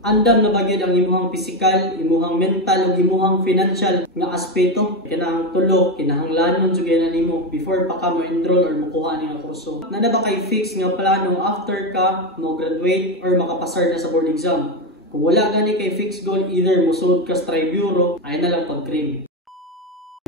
andam na bagid ang imuhang physical, imuhang mental ug imuhang financial nga aspeto. Kinahang tulo, kinahanglanon jud gyud nimo before pa ka mo enroll or makuha ni nga kurso. Nana ba kay fix nga plano after ka mo graduate or makapasar na sa board exam? Kung wala gani kay fixed goal, either musud ka sa Tri-Bureau, ay na lang pag-cream.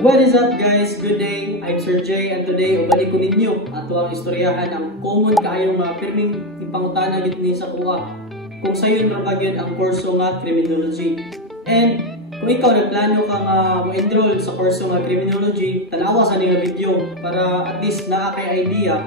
What is up guys? Good day! I'm Sir Jay and today ubalik ko ninyo ato ang istoryahan ang common kaayong mga pirming ipangutana gid ni sa kuha. Kung sayon ra ba gyud ang kurso nga criminology. And kung ikaw nagplano ka nga mo-enroll sa kurso nga criminology, tanawa sa nga video para at least naa kay idea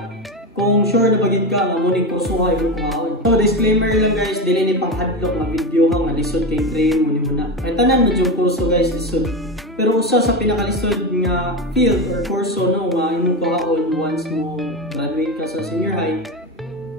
kung sure na bagid ka nga muning kurso ay kuhaon. So disclaimer lang guys, dili ni panghadlok nga video nga lisod kay crime muna. Ay tanan mo jud kurso guys lisod. Pero usa sa pinakalisod nga field or kurso no nga imong kuhaon once mo graduate ka sa senior high,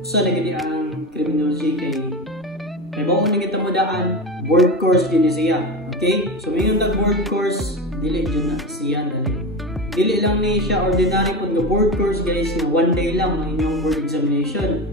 usa na gid ang criminology kay baon na kita mo daan board course gini siya. Okay? So mayong tag board course dili jud na siya dali. Dili lang ni siya ordinary pud nga board course guys nga one day lang ang inyong board examination.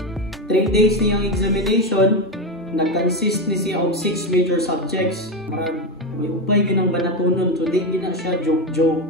3 days niyang examination, nag-consist ni siya of 6 major subjects. Marag may upay ginang banatunon, so di gina siya joke-joke.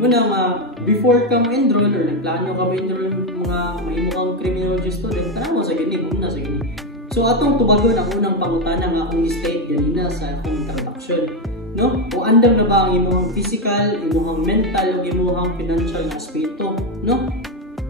Muna nga, before ka ma-enroll or nagplano ka ma-enroll mga mahimukang criminology student, tanaw sa gini, kung na sa gini. So atong tubagon ang unang pangutana nga akong state ganina sa akong introduction. No? O andam na ba ang imuhang physical, imuhang mental, o imuhang financial na aspeto? No?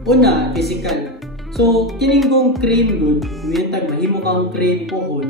Una, physical. So, kining kong crane good, may tag mahimo kang crane pohon,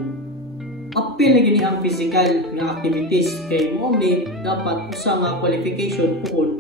apil na gini ang physical nga activities kay mo ni dapat usa nga qualification pohon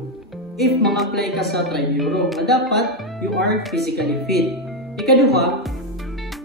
if mag-apply ka sa Tri-Bureau na dapat you are physically fit. Ikaduha,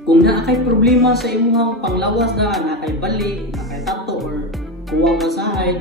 kung naa kay problema sa imuhang panglawas na kay bali, na kay tato or kuwang kasahay,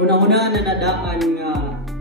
una-una na nadaan nga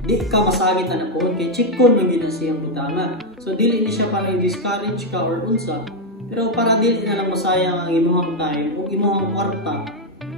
di ka masagit na napuhon kay chikon ng ginasiyang butanga. So dili ni siya para i-discourage ka or unsa, pero para dili na lang masayang ang imuhang time o imuhang kwarta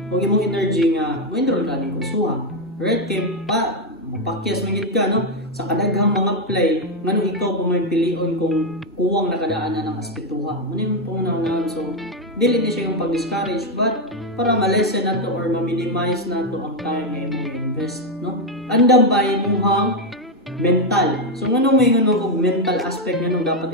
o imong energy nga mo-enroll ka ni kursuha. Right kay pa mapakyas magid ka no sa kadaghang mga play nganong ikaw pa may pilion kung kuwang nakadaanan ng aspetuha. Muna yung pangunahon. So dili ni siya yung pag-discourage but para ma-lessen nato or ma-minimize nato ang time nga imong invest no. Andam pa imuhang mental. So nganong may og mental aspect nganong dapat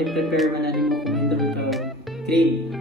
i-prepare man nimo kung enroll ka crane.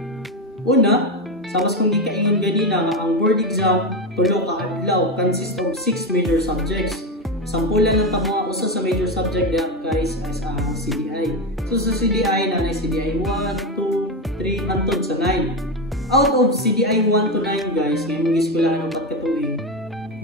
Una, samas kung di ka ingon ganina nga ang board exam tulo ka adlaw consist of 6 major subjects. Sampulan lang tamo usa sa major subject guys as ang CDI. So sa CDI na CDI 1, 2, 3 hangtod sa 9. Out of CDI 1 to 9 guys, ngay mong eskwelahan ng pagkatuig,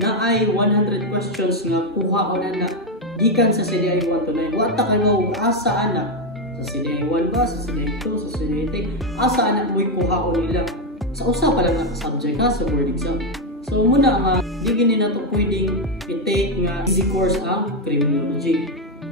na ay 100 questions nga kuha o na gikan sa CDI 1 to 9. Wata ka no asa ana sa CDI 1 ba, sa CDI 2, sa CDI 3, asa ana mo'y kuha o nila. Sa usa pa lang nga subject ha sa board exam. So muna nga di gini nato pwedeng i-take nga easy course ang criminology.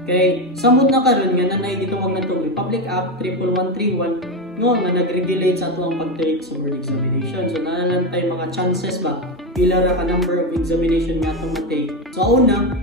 Kay samot na karon nga nanay gituwag na to Republic Act 11131 no nga nag-regulate sa ato ang pag-take sa board examination. So nalang tay mga chances ba pila ra ka number of examination nga itong ma-take. So una,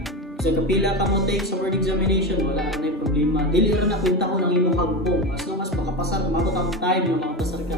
so kapila ka mo take sa board examination, wala na yung problema. Dili rin na kwenta ko ng imong hagpong. As long as makapasar, mabot ang time na makapasar ka.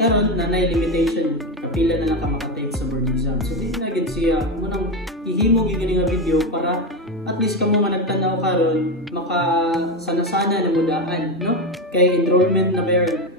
Karon nanay limitation, kapila na lang ka makatake sa board exam. So di na gid siya, munang ihimo gyud nga video para at least kamo nga nagtanaw karon maka-sana-sana na mudaan, no? Kay enrollment na meron.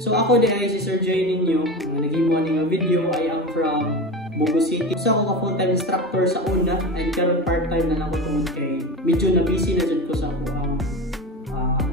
So ako di ay si Sir Jay ninyo, nga naghimo ni nga video ay ang from Bugo City. So ako ka full-time instructor sa una and karon part-time na lang ako tungod kay medyo na busy na jud ko sa ako ang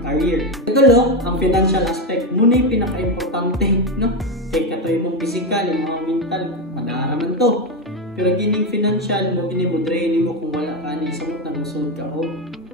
career. Ito lo, ang financial aspect muna yung pinaka-importante, no? Kay katoy mong physical, yung mga mental, madaraman to. Pero gining financial mo, gini mo drain mo kung wala ka ni samot na gusod ka o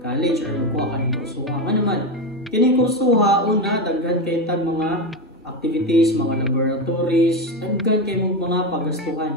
college or magkuha ka ng kursuha. Ano naman? Kining kursuha, una, daghan kay tag mga activities, mga laboratories, daghan kay mga pagastuhan.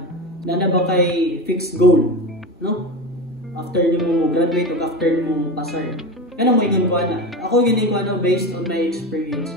Na ba kay fixed goal, no? After nimo mo graduate o after nimo mo pasar. Ano mo ingon ko ana? Ako gini ko ano based on my experience.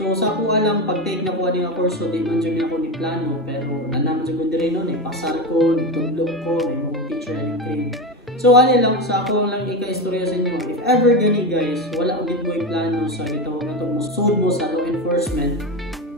So sa ako alam pag take na ko ani nga course, di man jud ako ni plano pero nanaman jud ko dire no, ni pasar ko, ni tudlok ko, ni mo teacher ni grade. So ali lang sa ako lang ika-istorya sa inyo. If ever gani guys, wala ugit mo plano sa gitawag na to musud mo sa law enforcement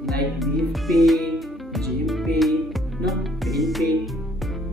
like BFP, GMP, no? PNP.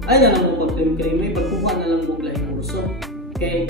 Ay na lang mo pag-cream may pagkuha na lang mo laing kurso. Okay?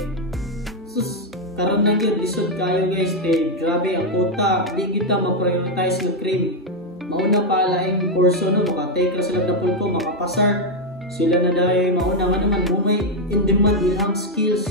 Sus, karon na gyud lisod kayo guys, grabe ang quota, di kita ma-prioritize nga cream. Mauna pa laing kurso no, makatake ra sila dapol ko, makapasar. Sila na dayoy mauna nga naman mo may in demand ilang skills,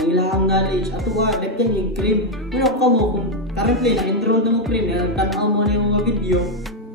ang ilang knowledge ato daghan yung cream. Muna ko mo kung currently na-enroll na mo cream, tan-aw mo na yung mga video,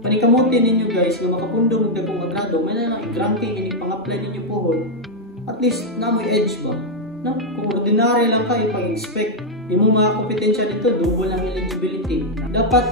panikamutin ninyo guys nga makapundong dagkong agrado, may na lang i-granting ini pang-apply ninyo pohon. At least na mo edge ba? No? Kung ordinary lang ka ipag-expect, imong mga kompetensya dito, double ang eligibility. Dapat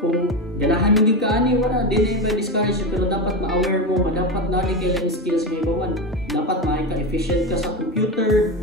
kung ganahan yung ani wala din na discourage, pero dapat ma-aware mo, dapat lagi kailang skills nga ibawan. Dapat maika-efficient ka sa computer.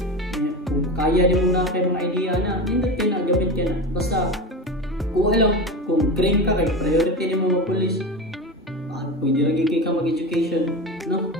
Kung kaya din mo na kay mga idea na, hindi ka na, gamit ka na. Basta, kung alam, kung train ka kay priority ni mga police, pwede rin kay ka mag-education, no?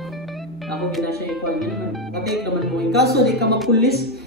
Ako gina siya equal naman. Katay ka man mo, kaso di ka mag-police,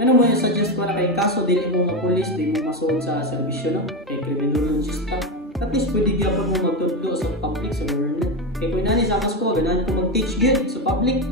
ano mo yung suggest mo na kay kaso di mo ma-police, di mo masuod sa servisyo, no? Kay criminologista. At least pwede gyapon mo magtudlo sa public, sa government. Kay kung nani sa mas ko, ganahan ko mag-teach gyud sa public.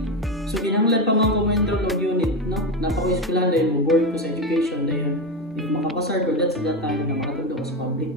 So kinahanglan pa man ko ma-enroll og unit, no? Napako-eskwelahan dahil mo board ko sa education dahil if makapasar ko, that's the time na makatudlo ko sa public.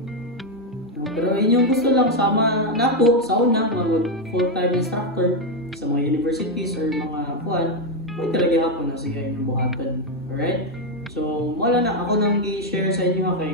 No? Pero inyong gusto lang sama nako sa una, mag full-time instructor sa mga universities or mga kuan, may talaga hapon na siya yung buhatan. Alright? So, wala na. Ako nang i-share sa inyo kay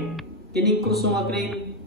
kining kurso nga grade,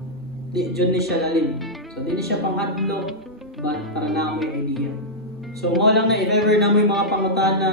di dyan ni siya lalim. So, di ni siya pang-hadlock, but para na may idea. So, mo lang na, if ever na may mga pangutana,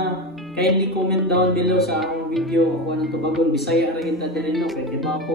kindly comment down below sa akong video. Ako anong tubagon, Bisaya rin kita din no? Kaya diba po,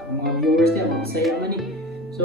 ang mga viewers niya, mga Bisaya man eh. So,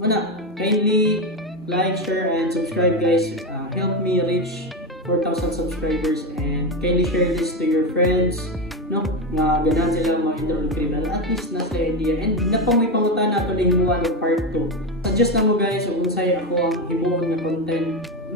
muna, kindly like, share, and subscribe guys. Help me reach 4,000 subscribers and kindly share this to your friends, no? Nga ganahan sila mga enroll criminal, at least nasa idea. And napang may pangutan na ito na himuha ng part 2. Adjust na mo guys, kung unsay ako ang himuon na content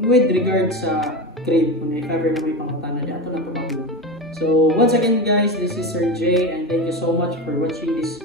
with regard sa crib, kung if ever na may pangutan na dito na ito bago. So once again guys, this is Sir J and thank you so much for watching this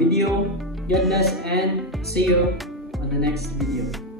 video. God bless and see you on the next video.